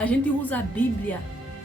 A gente usa a Bíblia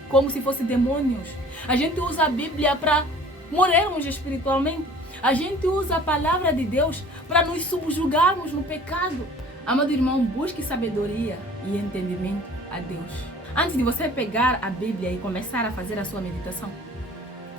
como se fosse demônios. A gente usa a Bíblia para morrermos espiritualmente. A gente usa a palavra de Deus para nos subjugarmos no pecado. Amado irmão, busque sabedoria e entendimento a Deus. Antes de você pegar a Bíblia e começar a fazer a sua meditação,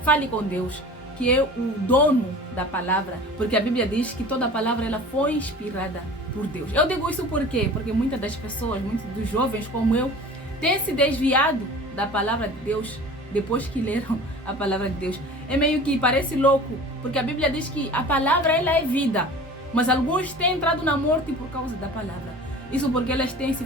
fale com Deus, que é o dono da palavra, porque a Bíblia diz que toda a palavra ela foi inspirada por Deus. Eu digo isso por quê? Porque muitas das pessoas, muitos dos jovens como eu, têm se desviado da palavra de Deus depois que leram a palavra de Deus. É meio que parece louco, porque a Bíblia diz que a palavra ela é vida, mas alguns têm entrado na morte por causa da palavra. Isso porque elas têm se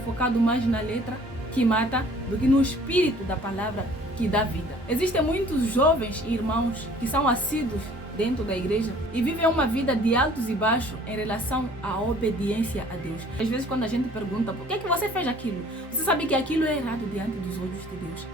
focado mais na letra que mata do que no espírito da palavra que dá vida. Existem muitos jovens irmãos que são assíduos dentro da igreja e vivem uma vida de altos e baixos em relação à obediência a Deus. Às vezes quando a gente pergunta por que você fez aquilo, você sabe que aquilo é errado diante dos olhos de Deus.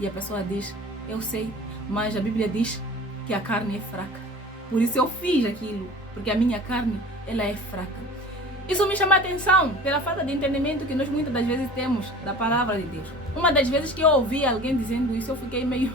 E a pessoa diz, eu sei, mas a Bíblia diz que a carne é fraca. Por isso eu fiz aquilo, porque a minha carne ela é fraca. Isso me chama a atenção pela falta de entendimento que nós muitas das vezes temos da palavra de Deus. Uma das vezes que eu ouvi alguém dizendo isso, eu fiquei meio...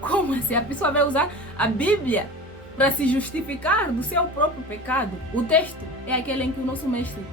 Como assim? A pessoa vai usar a Bíblia para se justificar do seu próprio pecado? O texto é aquele em que o nosso mestre,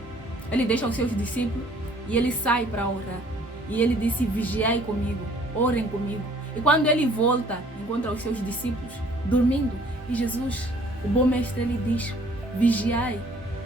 ele deixa os seus discípulos e ele sai para orar. E ele disse, vigiai comigo, orem comigo. E quando ele volta, encontra os seus discípulos dormindo. E Jesus, o bom mestre, ele diz, vigiai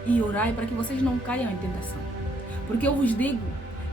e orai para que vocês não caiam em tentação. Porque eu vos digo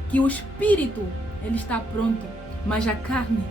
que o espírito, ele está pronto, mas a carne,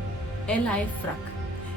ela é fraca.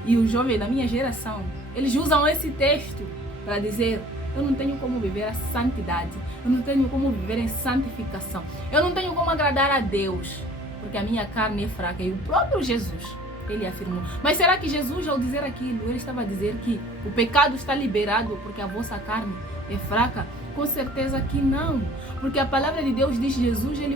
E os jovens da minha geração, eles usam esse texto para dizer, eu não tenho como viver a santidade, eu não tenho como viver em santificação, eu não tenho como agradar a Deus, porque a minha carne é fraca. E o próprio Jesus, ele afirmou. Mas será que Jesus, ao dizer aquilo, ele estava a dizer que o pecado está liberado porque a vossa carne é fraca? Com certeza que não. Porque a palavra de Deus diz, Jesus, ele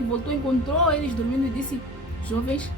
voltou, encontrou eles dormindo e disse, jovens,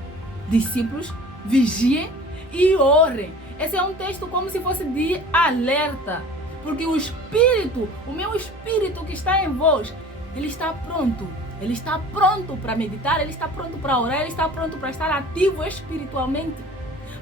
discípulos, vigiem e orem. Esse é um texto como se fosse de alerta. Porque o Espírito, o meu Espírito que está em vós, ele está pronto. Ele está pronto para meditar, ele está pronto para orar, ele está pronto para estar ativo espiritualmente.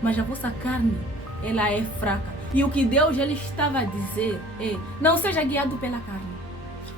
Mas a vossa carne, ela é fraca. E o que Deus ele estava a dizer é, não seja guiado pela carne.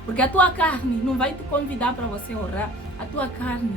Porque a tua carne não vai te convidar para você orar. A tua carne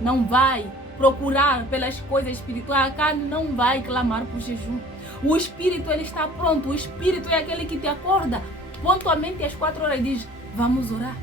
não vai procurar pelas coisas espirituais. A carne não vai clamar por jejum. O Espírito ele está pronto. O Espírito é aquele que te acorda pontualmente às 4 horas e diz, vamos orar.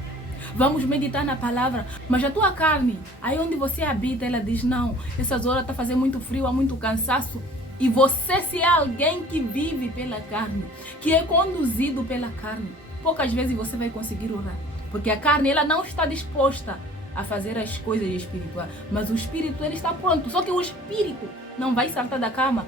Vamos meditar na palavra. Mas a tua carne, aí onde você habita, ela diz, não, essas horas está fazendo muito frio, há muito cansaço. E você, se é alguém que vive pela carne, que é conduzido pela carne, poucas vezes você vai conseguir orar. Porque a carne, ela não está disposta a fazer as coisas espirituais. Mas o Espírito, ele está pronto. Só que o Espírito não vai saltar da cama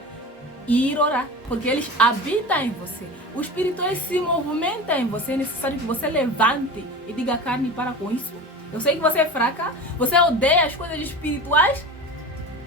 e ir orar, porque ele habita em você. O Espírito ele se movimenta em você. É necessário que você levante e diga, carne, para com isso. Eu sei que você é fraca, você odeia as coisas espirituais,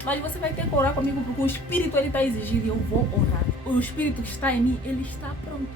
mas você vai ter que orar comigo, porque o Espírito ele está exigindo e eu vou orar. O Espírito que está em mim, ele está pronto.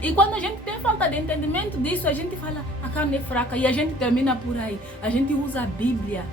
E quando a gente tem falta de entendimento disso, a gente fala, a carne é fraca, e a gente termina por aí. A gente usa a Bíblia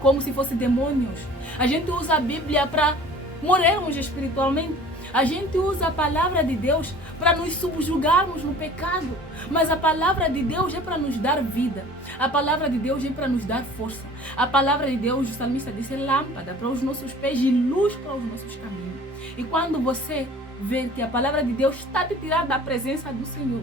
como se fosse demônios. A gente usa a Bíblia para morrermos espiritualmente. A gente usa a palavra de Deus para nos subjugarmos no pecado. Mas a palavra de Deus é para nos dar vida. A palavra de Deus é para nos dar força. A palavra de Deus, o salmista disse, é lâmpada para os nossos pés e luz para os nossos caminhos. E quando você vê que a palavra de Deus está te tirando da presença do Senhor,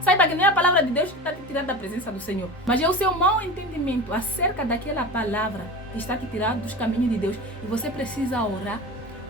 saiba que não é a palavra de Deus que está te tirando da presença do Senhor, mas é o seu mau entendimento acerca daquela palavra que está te tirando dos caminhos de Deus. E você precisa orar,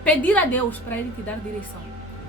pedir a Deus para Ele te dar direção,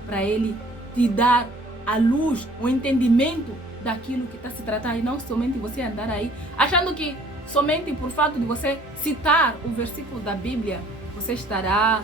para Ele te dar a luz, o entendimento daquilo que está se tratando, e não somente você andar aí achando que somente por fato de você citar o versículo da Bíblia, você estará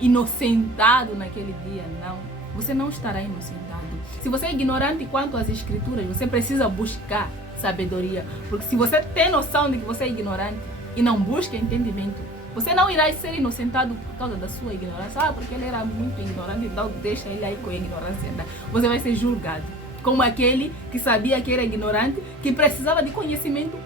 inocentado naquele dia. Não, você não estará inocentado. Se você é ignorante quanto às escrituras, você precisa buscar sabedoria, porque se você tem noção de que você é ignorante e não busca entendimento, você não irá ser inocentado por causa da sua ignorância. Porque ele era muito ignorante, então deixa ele aí com a ignorância. Você vai ser julgado. como aquele que sabia que era ignorante, que precisava de conhecimento,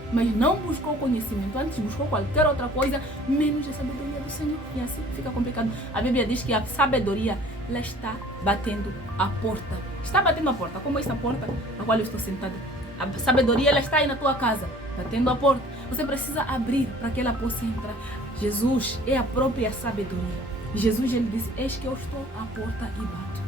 mas não buscou conhecimento, antes buscou qualquer outra coisa, menos a sabedoria do Senhor. E assim fica complicado. A Bíblia diz que a sabedoria, ela está batendo a porta. Está batendo a porta, como esta porta na qual eu estou sentada. A sabedoria, ela está aí na tua casa, batendo a porta. Você precisa abrir para que ela possa entrar. Jesus é a própria sabedoria. Jesus, ele disse: eis que eu estou à porta e bato.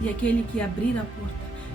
E aquele que abrir a porta,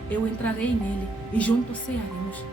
eu entrarei nele e juntos cearemos.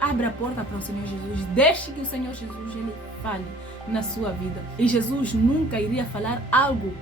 Abre a porta para o Senhor Jesus. Deixe que o Senhor Jesus, ele fale na sua vida. E Jesus nunca iria falar algo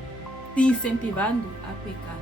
te incentivando a pecar.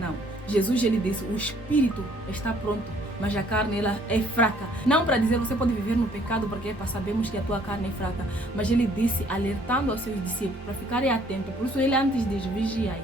Não. Jesus, ele disse: o espírito está pronto, mas a carne, ela é fraca. Não para dizer você pode viver no pecado, porque sabemos que a tua carne é fraca. Mas ele disse, alertando aos seus discípulos para ficarem atentos. Por isso ele antes diz: vigiai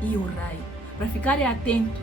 e orai. Para ficarem atentos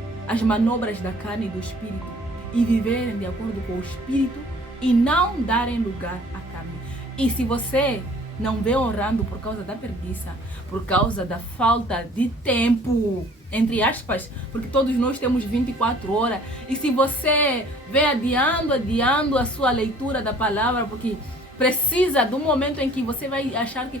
às manobras da carne e do espírito e viverem de acordo com o espírito e não darem lugar à carne. E se você não vem orando por causa da preguiça, por causa da falta de tempo, entre aspas, porque todos nós temos 24 horas, e se você vem adiando a sua leitura da palavra, porque precisa do momento em que você vai achar que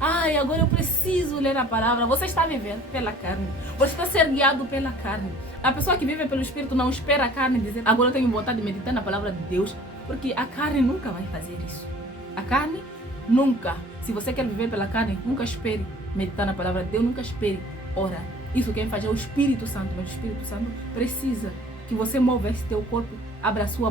agora eu preciso ler a palavra, você está vivendo pela carne, você está ser guiado pela carne. A pessoa que vive pelo Espírito não espera a carne dizer: agora eu tenho vontade de meditar na palavra de Deus, porque a carne nunca vai fazer isso. A carne nunca. Se você quer viver pela carne, nunca espere meditar na palavra de Deus, nunca espere orar. Isso quem faz é o Espírito Santo, mas o Espírito Santo precisa que você mova esse teu corpo, abra a sua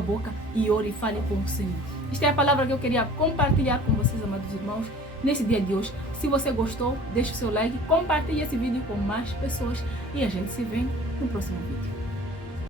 boca e ore e fale com o Senhor. Esta é a palavra que eu queria compartilhar com vocês, amados irmãos, nesse dia de hoje. Se você gostou, deixe o seu like, compartilhe esse vídeo com mais pessoas e a gente se vê no próximo vídeo.